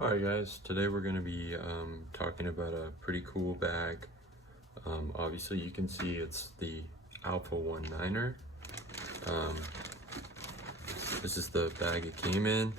Alright guys, today we're going to be talking about a pretty cool bag. Obviously you can see it's the Alpha 19er. This is the bag it came in.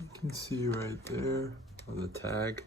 You can see right there on the tag.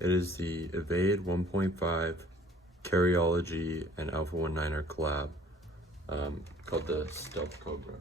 It is the Evade 1.5 Carryology and Alpha 19er collab called the Stealth Cobra.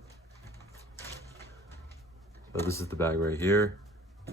So this is the bag right here.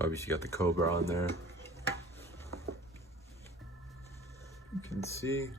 Obviously got the Cobra on there. You can see you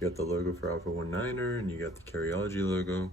got the logo for Alpha 19er and you got the Carryology logo.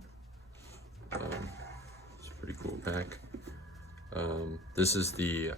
It's a pretty cool pack. This is the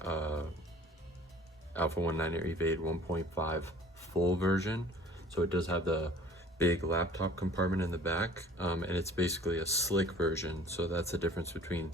Alpha 19er Evade 1.5 full version. So it does have the big laptop compartment in the back, and it's basically a slick version. So that's the difference between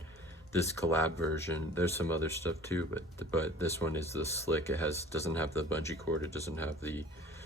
this collab version. There's some other stuff too, but this one is the slick. It doesn't have the bungee cord, it doesn't have the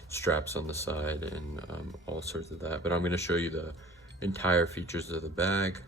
straps on the side, and all sorts of that. But I'm going to show you the entire features of the bag.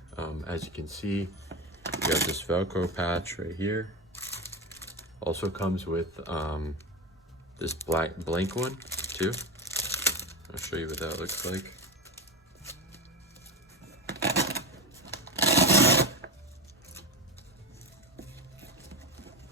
As you can see, you got this Velcro patch right here. Also comes with this blank one too. I'll show you what that looks like.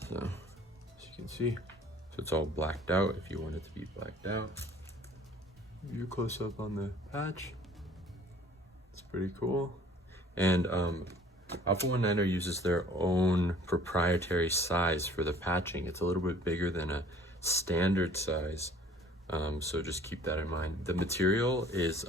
So, as you can see, so it's all blacked out if you want it to be blacked out. Give you a close up on the patch. It's pretty cool. And Alpha 19er uses their own proprietary size for the patching. It's a little bit bigger than a standard size. So just keep that in mind. The material is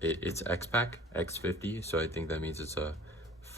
it's X-Pack, X50, so I think that means it's a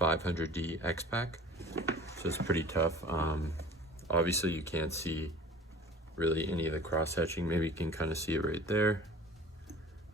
500D X-Pack. So it's pretty tough. Obviously you can't see really any of the cross hatching. Maybe you can kind of see it right there.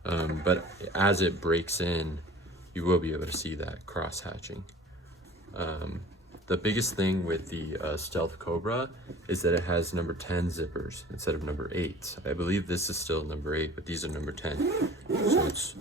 But as it breaks in, you will be able to see that cross hatching. The biggest thing with the Stealth Cobra is that it has number 10 zippers instead of number 8. I believe this is still number 8, but these are number 10. So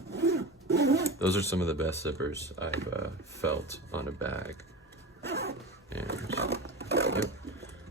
those are some of the best zippers I've felt on a bag. And yep.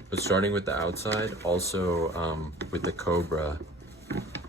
But starting with the outside, also with the Cobra,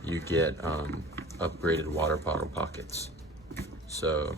you get upgraded water bottle pockets. So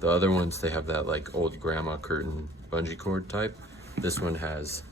the other ones, they have that like old grandma curtain bungee cord type. This one has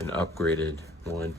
an upgraded one,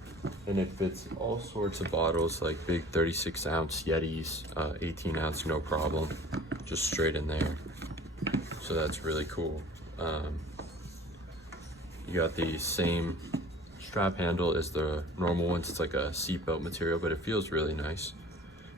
and it fits all sorts of bottles, like big 36 ounce Yetis, 18 ounce, no problem, just straight in there. So that's really cool. You got the same strap handle as the normal ones. It's like a seatbelt material, but it feels really nice.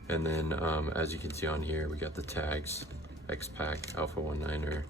And then as you can see on here, we got the tags, X-Pack, Alpha 19er.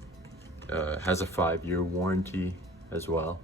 Has a 5-year warranty as well,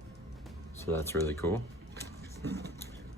so that's really cool.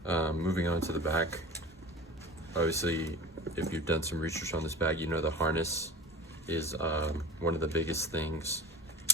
Moving on to the back, obviously if you've done some research on this bag, you know the harness is one of the biggest things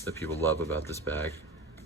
that people love about this bag.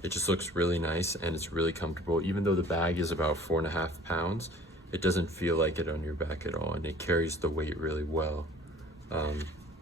It just looks really nice and it's really comfortable. Even though the bag is about 4.5 pounds, it doesn't feel like it on your back at all, and it carries the weight really well.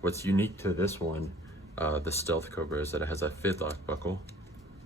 What's unique to this one, the Stealth Cobra, is that it has a fidlock buckle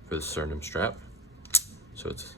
for the sternum strap. So it's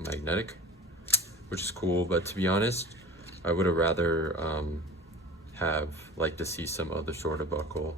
magnetic, which is cool. But to be honest, I would have rather have liked to see some other sort of buckle,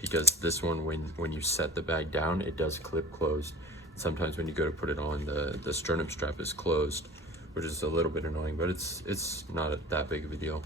because this one, when you set the bag down, it does clip closed. Sometimes when you go to put it on, the sternum strap is closed, which is a little bit annoying, but it's not that big of a deal.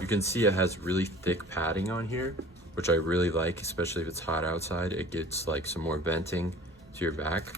You can see it has really thick padding on here, which I really like, especially if it's hot outside. It gets like some more venting to your back.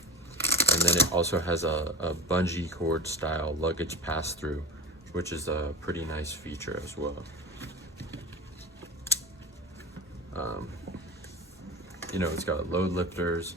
And then it also has a bungee cord style luggage pass-through, which is a pretty nice feature as well. You know, it's got load lifters,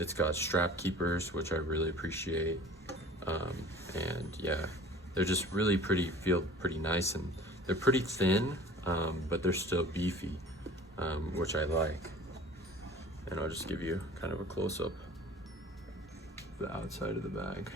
it's got strap keepers, which I really appreciate. And yeah, they're just really feel pretty nice, and they're pretty thin, but they're still beefy, which I like. And I'll just give you kind of a close-up of the outside of the bag.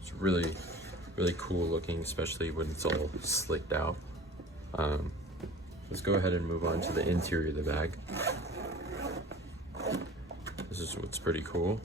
It's really, really cool looking, especially when it's all slicked out. let's go ahead and move on to the interior of the bag. This is what's pretty cool.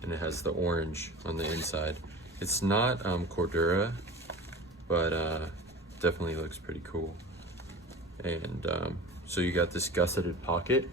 And it has the orange on the inside. It's not Cordura, but definitely looks pretty cool. And so you got this gusseted pocket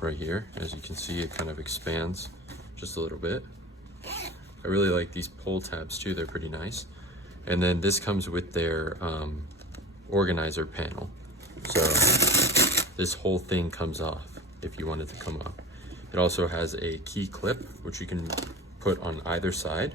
right here. As you can see, it kind of expands just a little bit. I really like these pull tabs too, they're pretty nice. And then this comes with their organizer panel. So this whole thing comes off if you want it to come off. It also has a key clip, which you can put on either side.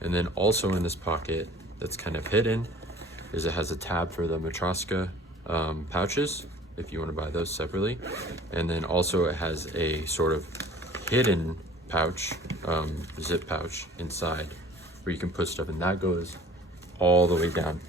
And then also in this pocket that's kind of hidden is it has a tab for the Matroska pouches, if you want to buy those separately. And then also it has a sort of hidden pouch, zip pouch inside where you can put stuff, and that goes all the way down,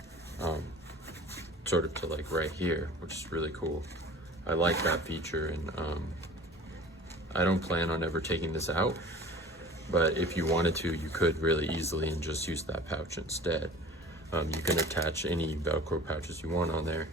sort of to like right here, which is really cool. I like that feature, and I don't plan on ever taking this out, but if you wanted to, you could really easily and just use that pouch instead. You can attach any Velcro pouches you want on there.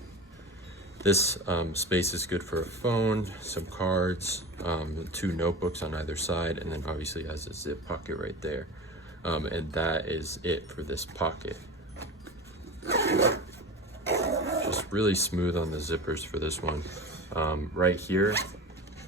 This space is good for a phone, some cards, 2 notebooks on either side, and then obviously it has a zip pocket right there. And that is it for this pocket. Just really smooth on the zippers for this one. Right here,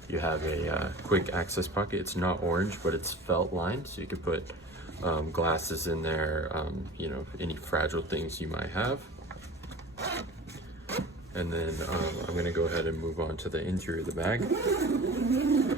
you have a quick access pocket. It's not orange, but it's felt lined, so you can put glasses in there, you know, any fragile things you might have. And then I'm gonna go ahead and move on to the interior of the bag.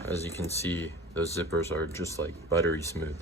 As you can see, those zippers are just like buttery smooth.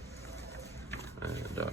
And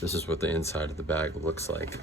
this is what the inside of the bag looks like.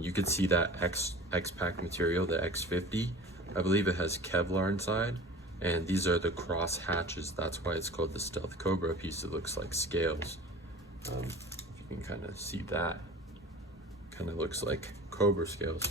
You could see that X-Pack material, the X50. I believe it has Kevlar inside, and these are the cross hatches. That's why it's called the Stealth Cobra piece. It looks like scales. You can kind of see that. Kind of looks like Cobra scales.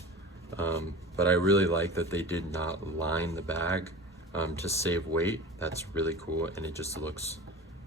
But I really like that they did not line the bag to save weight. That's really cool, and it just looks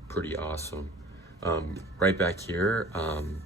pretty awesome. Right back here,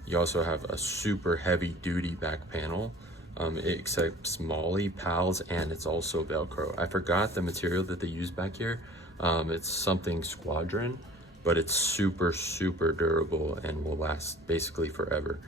you also have a super heavy duty back panel. It accepts MOLLE, PALS, and it's also Velcro. I forgot the material that they use back here. It's something Squadron, but it's super, super durable and will last basically forever.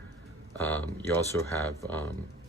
You also have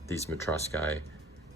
these Matroska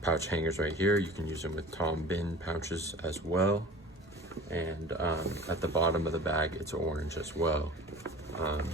pouch hangers right here. You can use them with Tom Bin pouches as well. And at the bottom of the bag, it's orange as well. I'm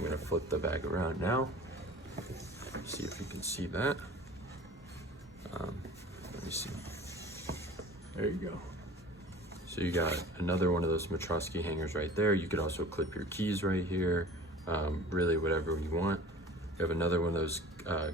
gonna flip the bag around now. See if you can see that. Let me see. There you go. So you got another one of those Matroska hangers right there. You could also clip your keys right here. Really whatever you want. You have another one of those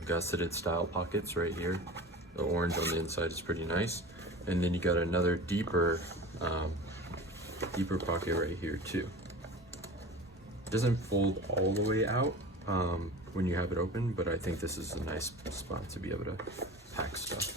gusseted style pockets right here. The orange on the inside is pretty nice. And then you got another deeper pocket right here too. It doesn't fold all the way out when you have it open, but I think this is a nice spot to be able to pack stuff.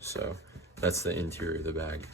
So that's the interior of the bag.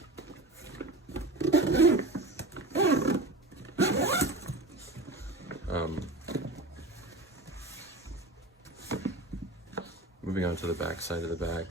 Moving on to the back side of the bag.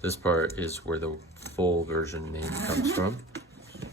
This part is where the full version name comes from,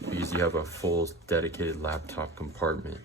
because you have a full dedicated laptop compartment.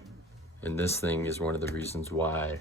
And this thing is one of the reasons why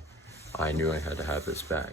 I knew I had to have this bag.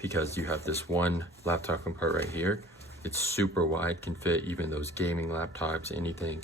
Because you have this one laptop compartment right here. It's super wide, can fit even those gaming laptops, anything.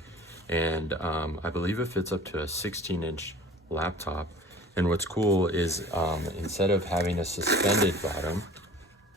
And I believe it fits up to a 16-inch laptop. And what's cool is instead of having a suspended bottom,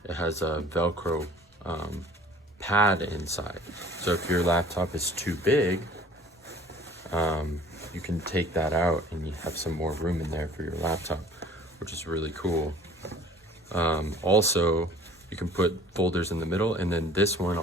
it has a Velcro pad inside. So if your laptop is too big, you can take that out and you have some more room in there for your laptop, which is really cool. Also, you can put folders in the middle, and then this one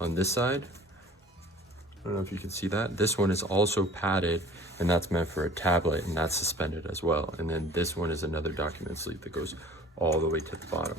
on this side, I don't know if you can see that. This one is also padded, and that's meant for a tablet, and that's suspended as well. And then this one is another document sleeve that goes all the way to the bottom.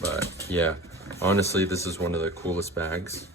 But yeah, honestly, this is one of the coolest bags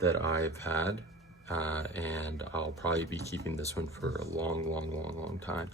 that I've had. and I'll probably be keeping this one for a long time.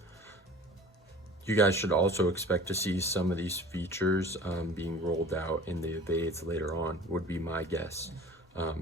You guys should also expect to see some of these features being rolled out in the Evades later on, would be my guess.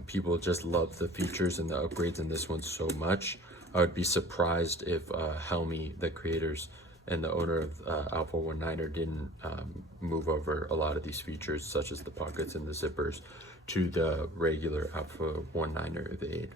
People just love the features and the upgrades in this one so much. I would be surprised if Helmy, the creators and the owner of Alpha 19er, didn't move over a lot of these features, such as the pockets and the zippers, to the regular Alpha 19er Evade.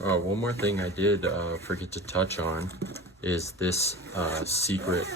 One more thing I did forget to touch on is this secret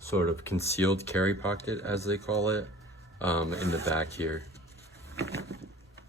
sort of concealed carry pocket, as they call it, in the back here.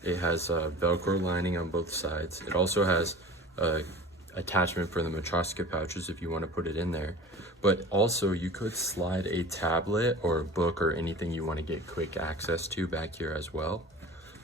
It has a Velcro lining on both sides. It also has a attachment for the Matryoshka pouches if you want to put it in there. But also you could slide a tablet or a book or anything you want to get quick access to back here as well.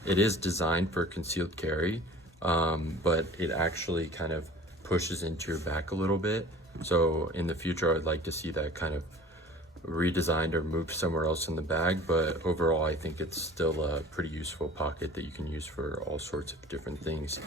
It is designed for concealed carry, but it actually kind of pushes into your back a little bit. So in the future, I'd like to see that kind of redesigned or moved somewhere else in the bag, but overall I think it's still a pretty useful pocket that you can use for all sorts of different things.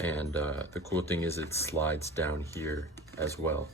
And the cool thing is it slides down here as well.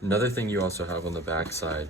Another thing you also have on the back side,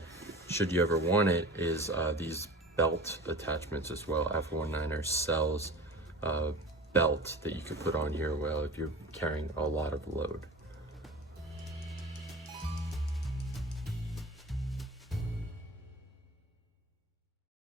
should you ever want it, is these belt attachments as well. Alpha 19er sells a belt that you could put on here well if you're carrying a lot of load.